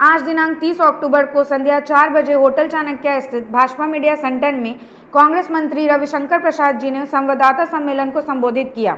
आज दिनांक 30 अक्टूबर को संध्या 4 बजे होटल चाणक्य स्थित भाजपा मीडिया सेंटर में कांग्रेस मंत्री रविशंकर प्रसाद जी ने संवाददाता सम्मेलन को संबोधित किया।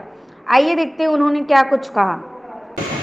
आइए देखते हैं उन्होंने क्या कुछ कहा।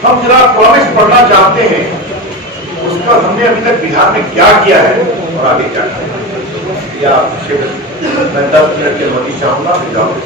हम जरा प्रॉमिस पढ़ना चाहते हैं, उसका हमने अभी तक बिहार में क्या किया है और आगे क्या करें। या मैं 10 मिनट की अनुमति चाहूंगा,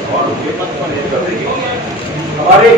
सवालों के उत्तर देंगे। हमारे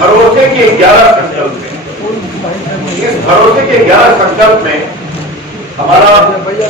भरोसे के 11 संकल्प में, इस भरोसे के 11 संकल्प में हमारा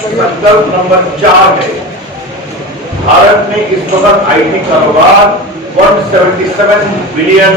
संकल्प नंबर 4 है। भारत में इस वक्त आईटी कारोबार 177 बिलियन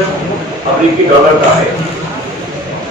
अमेरिकी डॉलर का है।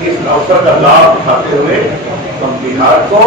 इस अवसर का लाभ उठाते हुए हम बिहार को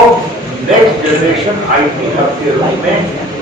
नेक्स्ट जनरेशन आईटी हब के रूप में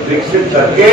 विकसित करके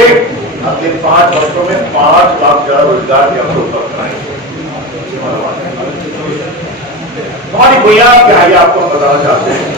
अगले 5 वर्षों में 5 लाख ज्यादा रोजगार के अवसर उपलब्ध कराएंगे। हमारी बुनियाद क्या है, आपको बताना चाहते हैं।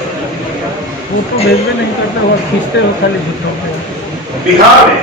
फोटो भेजवे नहीं करते और खींचते हो खाली। बिहार में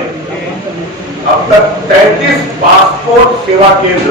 अब तक 33 पासपोर्ट सेवा केंद्र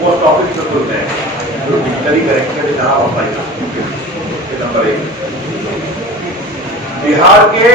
पोस्ट ऑफिस से खुलते हैं जो डिजिटली करेक्टेड है। जहां अप्लाई नंबर 1 बिहार के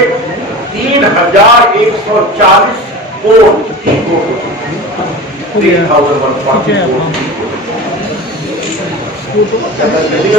3140 कोड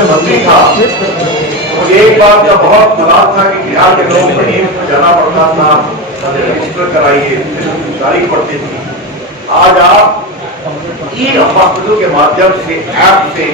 मंत्री था। मुझे एक बात का बहुत मलाल था कि बिहार के लोगों को एम्स में जाना पड़ता था, रजिस्टर कराइए, तारीख पड़ती थी। आज आप ई हॉस्पिटल के माध्यम से ऐप से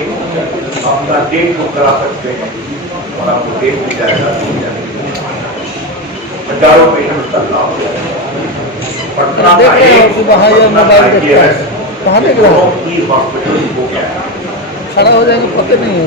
अपना डेट बुक करा सकते हैं और आपको डेट मिल जाएगा। हजारों पेशेंट उसका लाभ हो जाएगा। पटना का ई हॉस्पिटल हो गया है, खड़ा हो जाएंगे, पता नहीं है।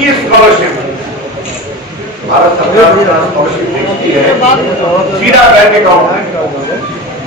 ई स्कॉलरशिप भारत सरकार स्कॉलरशिप भेजती है सीधा बैंक अकाउंट में।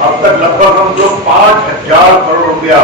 अब तक लगभग हम लोग 5000 करोड़ रुपया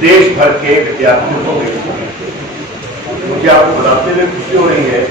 देश भर के विद्यार्थियों को भेज चुके हैं। मुझे आपको बताते हुए खुशी हो रही है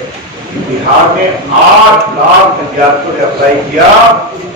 कि बिहार में 8 लाख विद्यार्थियों ने अप्लाई किया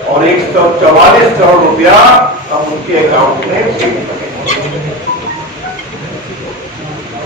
और 144 करोड़ रुपया हम उनके अकाउंट में भेज चुके हैं।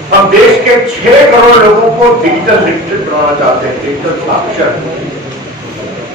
हम देश के 6 करोड़ लोगों को डिजिटल लिटरेट बनाना चाहते हैं, डिजिटल साक्षर।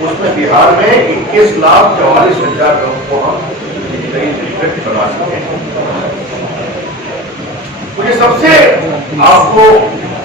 उसमें बिहार में 21,44,000 लोगों को हम डिजिटली लिटरेट बना सकते हैं। मुझे सबसे आपको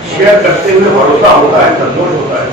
शेयर करते हुए भरोसा होता है, संतोष होता है।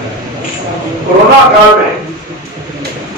कोरोना काल में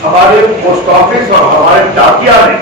हमारे पोस्ट ऑफिस और हमारे डाकिया ने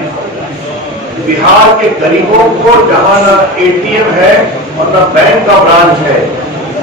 बिहार के गरीबों को, जहां न एटीएम है और न बैंक का ब्रांच है,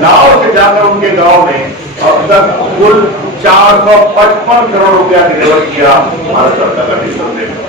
गांव से जाकर उनके गांव में अब तक कुल 455 करोड़ रुपया डिलीवर किया भारत सरकार का डिजिटल पेमेंट।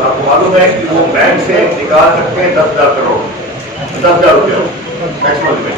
आपको मालूम है कि वो बैंक से निकाल सकते हैं 10,000 करोड़, 10,000 रुपया मैक्सिमम लिमिट।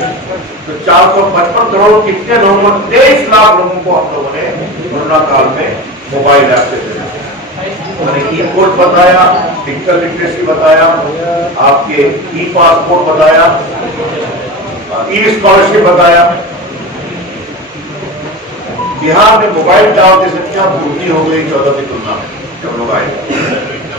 तो 455 करोड़ कितने लोगों को, 23 लाख लोगों को हम लोगों ने कोरोना काल में मोबाइल ऐप से दिया। मैंने ई कोड बताया, डिजिटल लिटरेसी बताया, आपके ई पासपोर्ट बताया, ई स्कॉलरशिप बताया। बिहार में मोबाइल टावर की संख्या दोगुनी हो गई 14 की तुलना में जब लोग आए।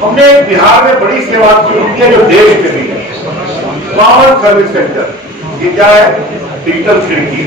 हमने बिहार में बड़ी सेवा शुरू की है जो देश में भी है, कॉमन सर्विस सेंटर। ये क्या है? डिजिटल खिड़की,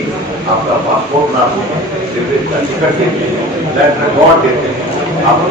आपका पासपोर्ट बनाते हैं, टिकट देते हैं, लैंड रिकॉर्ड देते हैं, आपको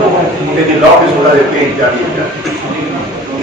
लॉ की सुविधा देते हैं इत्यादि इत्यादि।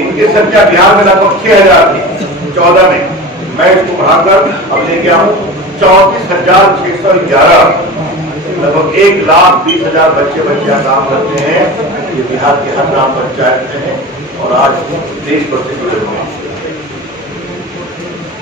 इनकी संख्या बिहार में लगभग 6000 थी 14 में। मैं इसको बढ़ाकर अब लेके आऊं 34,611, लगभग 1,20,000 बच्चे बच्चियां काम करते हैं। ये बिहार के हर ग्राम पंचायत में है और आज देश भर से जुड़े हुए हैं।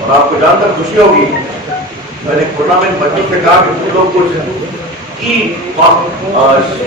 और आपको जानकर खुशी होगी, मैंने कोरोना में बच्चों से कहा कि तुम लोग कुछ ई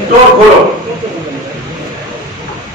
स्टोर खोलो,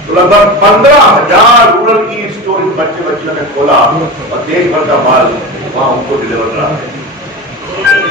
तो लगभग 15,000 रूरल ई स्टोर बच्चे बच्चियों ने खोला और देश भर का माल वहां उनको डिलीवर करा।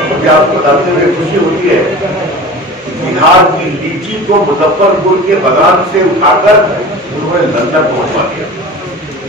मुझे आपको बताते हुए खुशी होती है, बिहार की लीची को मुजफ्फरपुर के बगान से उठाकर उन्होंने लंदन पहुंचा दिया।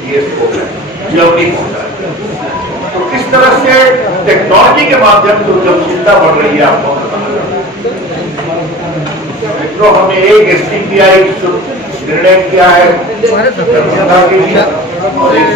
ये स्कोप है, जर्मनी पहुंचा। तो किस तरह से टेक्नोलॉजी के माध्यम से उद्यमशीलता बढ़ रही है, आपको बताना। मित्रों, हमने एक STPI निर्णय किया है दरभंगा के लिए और एक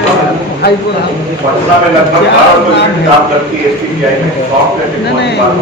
पटना में लगभग 12% काम करती है STPI में सॉफ्टवेयर टेक्नोलॉजी पार्क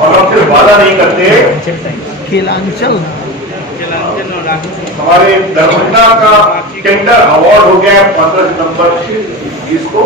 और हम फिर वादा नहीं करते। हमारे दरभंगा का टेंडर अवार्ड हो गया है 15 सितंबर इसको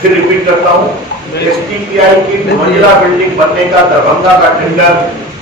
फिर रिपीट करता हूँ। STPI की मंजिला बिल्डिंग बनने का दरभंगा का टेंडर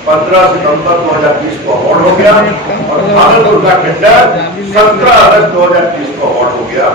15 सितंबर 2020 को अवार्ड हो गया और भागलपुर का टेंडर 17 अगस्त 2020 को अवार्ड हो गया।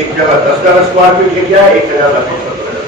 एक जगह 10,000 स्क्वायर फीट ले गया, एक जगह लगभग 17,000।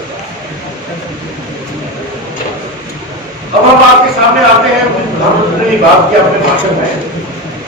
अब हम आपके सामने आते हैं, प्रधानमंत्री ने बात की अपने भाषण में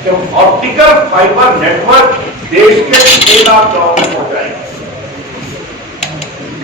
कि ऑप्टिकल फाइबर नेटवर्क देश के 6 लाख गांव में पहुंचाएंगे।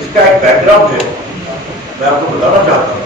इसका एक बैकग्राउंड है, मैं आपको बताना चाहता हूं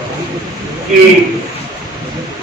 कि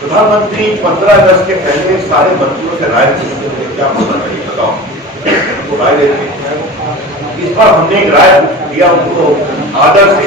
प्रधानमंत्री 15 अगस्त के पहले सारे मंत्रियों से राय पूछते थे, क्या पता नहीं बताओ, तो राय देते। इस बार हमने एक राय दिया उनको आदर से,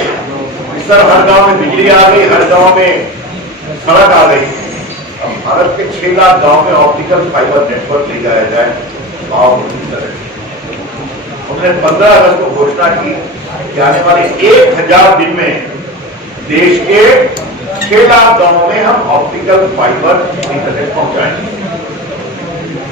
इस तरह हर गांव में बिजली आ गई, हर गांव में सड़क आ गई। अब भारत के 6 लाख गांव में ऑप्टिकल फाइबर नेटवर्क ले जाया जाए। हमने 15 अगस्त को घोषणा की कि आने वाले 1000 दिन में देश के 6 लाख गांवों में हम ऑप्टिकल फाइबर इंटरनेट पहुंचाएंगे।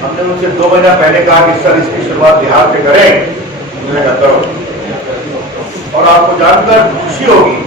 हमने उनसे 2 महीना पहले कहा कि सर इसकी शुरुआत बिहार से करें, उन्होंने कहा करो। और आपको जानकर खुशी होगी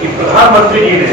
कि प्रधानमंत्री जी ने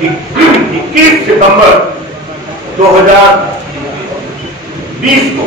21 सितंबर 2020 को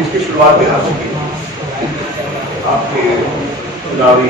इसकी शुरुआत बिहार से की। आपके चुनावी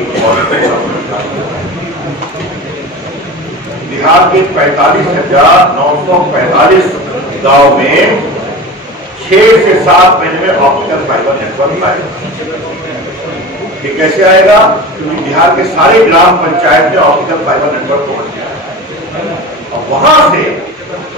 बिहार के 45,945 गांव में 6 से 7 महीने में ऑप्टिकल फाइबर नेटवर्क आएगा। ये कैसे आएगा? क्योंकि बिहार के सारे ग्राम पंचायत में ऑप्टिकल फाइबर नेटवर्क पहुंच गया और वहां से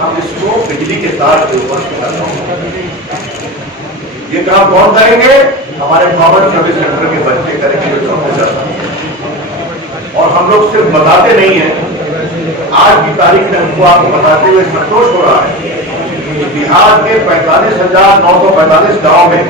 हम इसको बिजली के तार के ऊपर करना होगा। ये काम कौन करेंगे? हमारे कॉमन सर्विस सेंटर के बच्चे करेंगे जो छोटे जाता है। और हम लोग सिर्फ बताते नहीं है, आज की तारीख में हमको आपको बताते हुए संतोष हो रहा है कि बिहार के 45,945 गांव में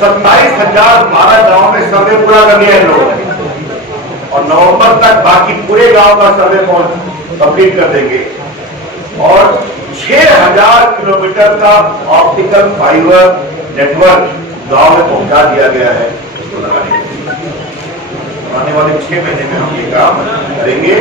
27,012 गांव में सर्वे पूरा कर लिया है लोगों ने और नवंबर तक बाकी पूरे गांव का सर्वे कंप्लीट कर देंगे और 6,000 किलोमीटर का ऑप्टिकल फाइबर नेटवर्क गांव में पहुंचा दिया गया है। इसको लगाने आने वाले 6 महीने में हम ये काम करेंगे।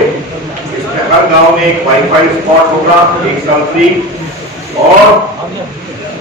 इसमें हर गांव में एक वाईफाई स्पॉट होगा, 1 साल फ्री और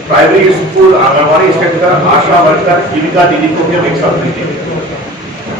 प्राइमरी स्कूल, आंगनबाड़ी सेंटर, आशा वर्कर, जीविका दीदी को भी हम 1 साल फ्री देंगे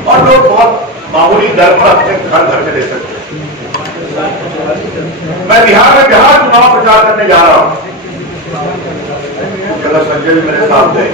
और लोग बहुत मामूली दर पर अपने घर से ले सकते हैं। मैं बिहार में चुनाव प्रचार करने जा रहा हूं। जगह संजय जी मेरे साथ गए,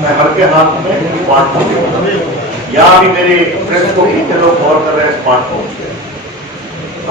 मैं हर के हाथ में स्मार्टफोन देखता हूं। यहाँ भी मेरे प्रेस को कितने लोग गौर कर रहे हैं स्मार्टफोन से।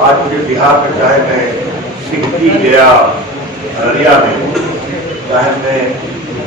आज मुझे बिहार में चाहे मैं सिक्की गया अररिया में, चाहे मैं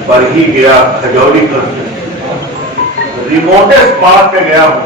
बरही गया खजौली रिमोटेस्ट पार्ट में गया हूँ,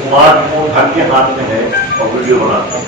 स्मार्टफोन हर के हाथ में है और वीडियो बनाता हूँ।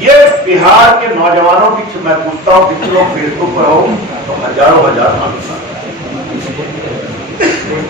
ये बिहार के नौजवानों की मैं पूछता हूँ कितने लोग फेसबुक पर हो तो हजारों हजार आदमी।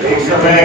एक समय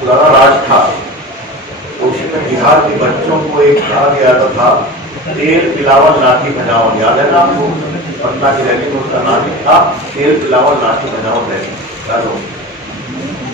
पुराना राज था, उसी में बिहार के बच्चों को एक कहा गया था तेल पिलावल लाठी बजाओ। याद है ना आपको? पटना की रैली में उसका नाम था तेल पिलावल लाठी बजाओ रैली।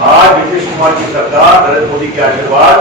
आज नीतीश कुमार की सरकार, नरेंद्र मोदी के आशीर्वाद,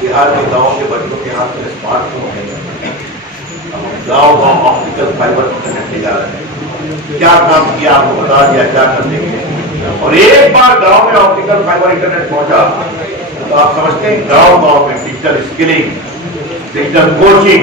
बिहार के गाँव के बच्चों के हाथ में स्मार्टफोन है। गाँव ऑप्टिकल फाइबर इंटरनेट ले जा रहे हैं। क्या काम किया आपको बता दिया, क्या कर देंगे। और एक बार गाँव में ऑप्टिकल फाइबर इंटरनेट पहुंचा तो आप समझते हैं गाँव में डिजिटल स्किलिंग, डिजिटल कोचिंग,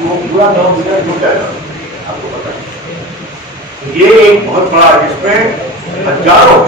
वो पूरा गाँव जुट जाएगा। आपको पता है ये एक बहुत बड़ा, जिसमें हजारों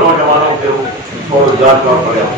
नौजवानों के स्वरोजगार का प्रयास।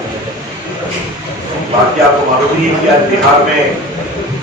बाकी आपको मालूम ही है कि आज बिहार में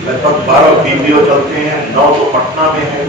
लगभग 12 BPO चलते हैं, 9 तो पटना में है,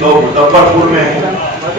2 मुजफ्फरपुर में है,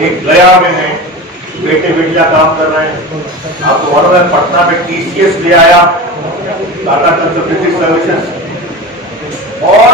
1 गया में है। बेटे बेटियां काम कर रहे हैं। आपको मालूम है पटना में TCS ले आया, टाटा कंसल्टेंसी सर्विसेज, और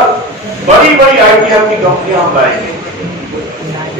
बड़ी बड़ी आईटीएम की कंपनियां हम लाएंगे।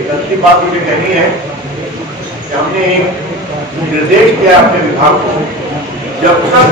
एक अंतिम बात मुझे कहनी है कि हमने एक निर्देश दिया अपने विभाग को, जब तक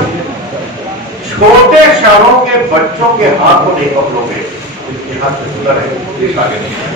छोटे शहरों के बच्चों के हाथ को नहीं पकड़ोगे, उनके हाथ में सुधर है, देश आगे नहीं है।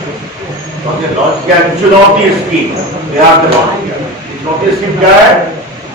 तो हमने लॉन्च किया चुनौती स्कीम, बिहार से लॉन्च किया। चुनौती स्कीम क्या है?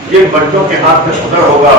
जिन बच्चों के हाथ में सुधर होगा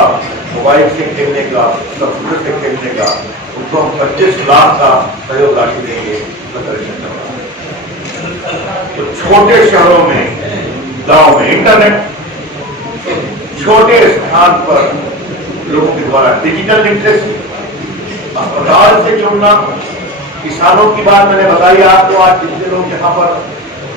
मोबाइल से खेलने का, कंप्यूटर से खेलने का, उनको हम 25 लाख का सहयोग राशि देंगे। तो छोटे शहरों में, गांव में इंटरनेट, छोटे स्थान पर लोगों के द्वारा डिजिटल लिटरेसी, अस्पताल से जुड़ना, किसानों की बात मैंने बताई आपको। आज जितने लोग यहाँ पर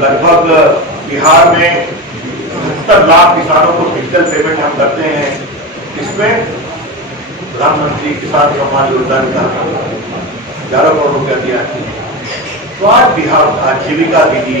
लगभग बिहार में 70 लाख किसानों को डिजिटल पेमेंट हम करते हैं, इसमें प्रधानमंत्री किसान सम्मान योजना का 11 करोड़ रुपया दिया है। तो आज बिहार, आजीविका दीदी,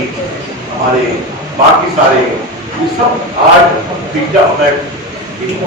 हमारे बाकी सारे ये सब आज डिजिटल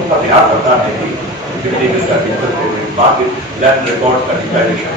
का बिहार सरकार ने भी बिजली बिल का डिजिटल पेमेंट, बाकी लैंड रिकॉर्ड का डिजिटाइजेशन।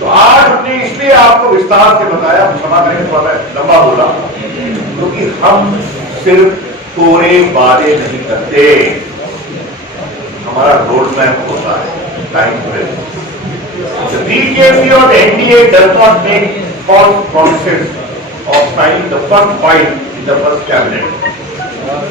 तो आज हमने इसलिए आपको विस्तार से बताया, क्षमा करें थोड़ा लंबा बोला, क्योंकि हम सिर्फ कोरे वादे नहीं करते, हमारा रोड मैप होता है टाइम फ्रेम। बीजेपी और NDA does not make false promises of signing the first file in the first cabinet.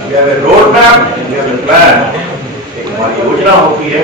We have a road map, we have a plan. एक हमारी योजना होती है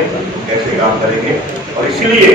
कैसे काम करेंगे, और इसीलिए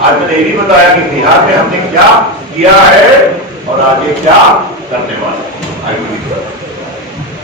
आज मैंने ये भी बताया कि बिहार में हमने क्या किया है और आगे क्या करने वाले हैं।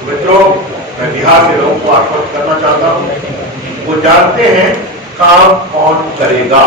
मित्रों, मैं बिहार के लोगों को आश्वस्त करना चाहता हूँ, वो जानते हैं काम कौन करेगा,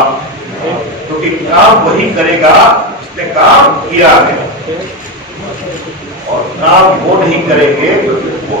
क्योंकि काम वही करेगा जिसने काम किया है, और काम वो नहीं करेंगे तो वो।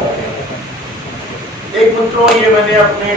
एक मित्रों, ये मैंने अपने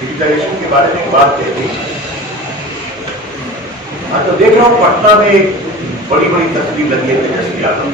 डिजिटलाइजेशन के बारे में एक बात कह दी। हाँ, तो देख रहा हूं पटना में एक बड़ी बड़ी तस्वीर लगी है तेजस्वी यादव,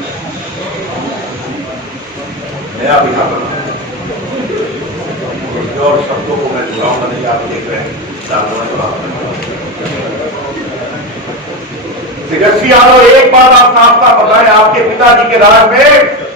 नया बिहार बना, और शब्दों को मैं जुड़ाऊंगा नहीं, आप देख रहे हैं। तेजस्वी यादव, एक बात आप साफ साफ बताएं, आपके पिताजी के राज में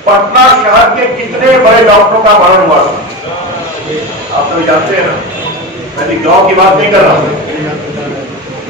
पटना शहर के कितने बड़े डॉक्टरों का मरण हुआ था? आप तो जानते हैं ना, मैं गांव की बात नहीं कर रहा हूं।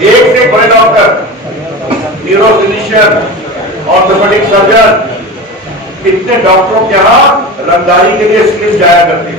एक से बड़े doctor, neuro physician, orthopaedic surgeon, कितने डॉक्टरों के यहाँ रंगदारी के लिए स्लिप जाया करते थे।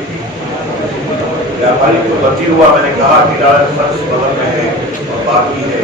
व्यापारी को बची हुआ, मैंने कहा कि राजस्थान बगल में है और बाकी है,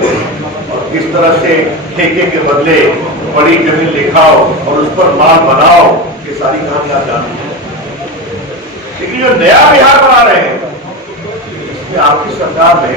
और किस तरह से ठेके के बदले बड़ी जमीन लिखाओ और उस पर माल बनाओ, ये सारी कहानी आप जानते हैं। लेकिन जो नया बिहार बना रहे हैं, इसमें आपकी सरकार ने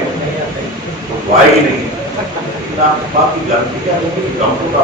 तो हुआ ही नहीं, लेकिन आप बाकी गारंटी क्या होगी? डॉक्टर का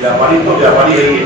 व्यापारी तो व्यापारी यही है,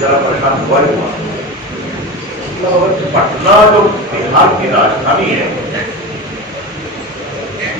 जरा परेशान हुआ ही हुआ। पटना जो बिहार की राजधानी है,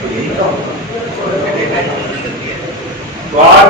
तो यही का तो आज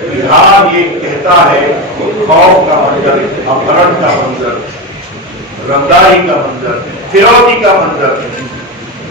बिहार ये कहता है कि खौफ का मंजर, अपहरण का मंजर, रंगदारी का मंजर, फिरौती का मंजर,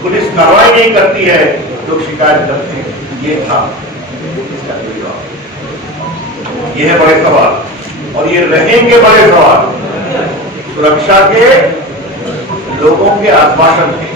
पुलिस कार्रवाई नहीं करती है, लोग शिकायत करते हैं। ये था इसका जवाब, ये है बड़े सवाल, और ये रहेंगे बड़े सवाल। सुरक्षा के, लोगों के आश्वासन के,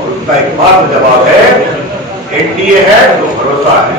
और उसका एकमात्र जवाब है एनडीए है तो भरोसा है,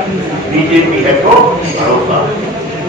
बीजेपी है तो भरोसा है,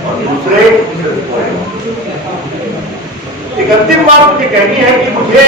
और दूसरे एक अंतिम बात मुझे कहनी है कि मुझे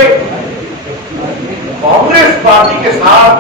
कांग्रेस पार्टी के साथ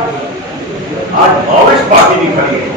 आज माओवादी पार्टी भी खड़ी है,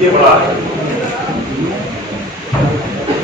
ये बड़ा है।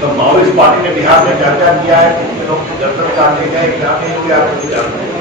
तो माओवादी पार्टी ने बिहार में क्या क्या किया है, लोग दर्शन चाहते हैं, क्या नहीं किया जानते हैं।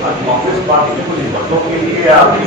आज कांग्रेस पार्टी ने कुछ मतों के लिए अपनी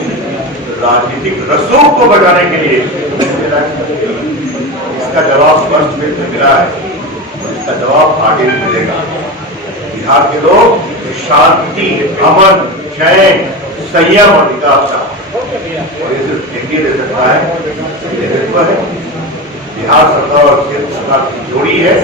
राजनीतिक रसूख को बचाने के लिए इसका जवाब स्पष्ट में मिला है, और इसका जवाब आगे भी मिलेगा। बिहार के लोग शांति, अमन, चैन, संयम और विकास का, और ये सिर्फ एनडीए दे सकता है, नेतृत्व है। बिहार सरकार और केंद्र सरकार की जोड़ी है।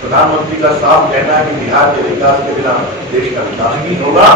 प्रधानमंत्री का साफ कहना है कि बिहार के विकास के बिना देश का विकास नहीं होगा।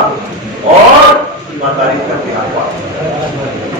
और ईमानदारी का ध्यान पाते।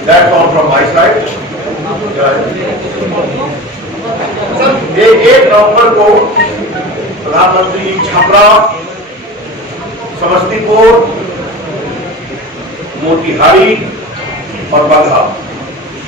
That's all from my side. Sir 1 नवंबर को प्रधानमंत्री छपरा, समस्तीपुर, मोतिहारी और बगहा,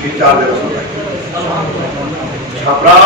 ये 4 जगह सुन रहे। छपरा,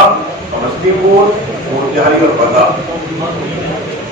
समस्तीपुर, मोतिहारी और बगहा,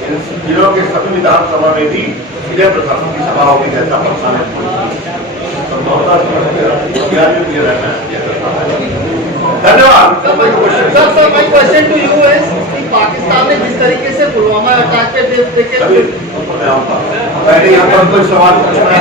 इन जिलों के सभी विधानसभा में भी सीधे प्रशासन की सभा होगी, जैसा प्रशासन धन्यवाद। Sir my question to you is कि पाकिस्तान ने जिस तरीके से पुलवामा अटैक पे देखे पहले यहाँ पर कोई सवाल पूछना है?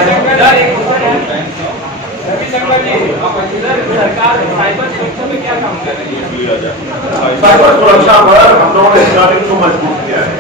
साइबर सुरक्षा पर हम लोगों ने स्टार्टिंग को मजबूत किया है।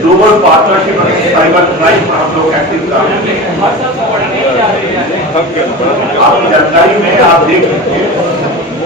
ग्लोबल पार्टनरशिप और साइबर क्राइम पर हम लोग एक्टिव कर रहे हैं। आपकी जानकारी में आप देख लीजिए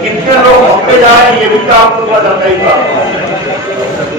कितने लोग पकड़े जा रहे हैं, ये भी तो आपको थोड़ा जानकारी प्राप्त है।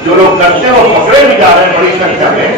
जो लोग करते हैं वो पकड़े भी जा रहे हैं बड़ी संख्या में,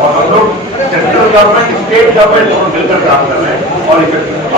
और हम लोग सेंट्रल गवर्नमेंट, स्टेट गवर्नमेंट दोनों मिलकर काम कर रहे हैं और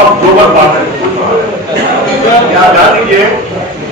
अब ग्लोबल पार्टनरशिप यहाँ जान लीजिए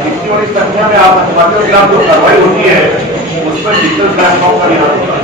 इतनी बड़ी संख्या में आप आतंकवादियों के खिलाफ जो कार्रवाई होती है उसमें डिजिटल प्लेटफॉर्म का ध्यान होता है।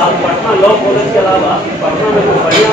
आप पटना लॉ कॉलेज के अलावा पटना में कुछ बढ़िया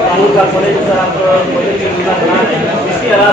कानून का कॉलेज सर आप कॉलेज के बना रहे हैं, इसके अलावा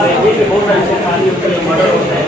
बहुत सारी सरकारी मर्डर होते हैं,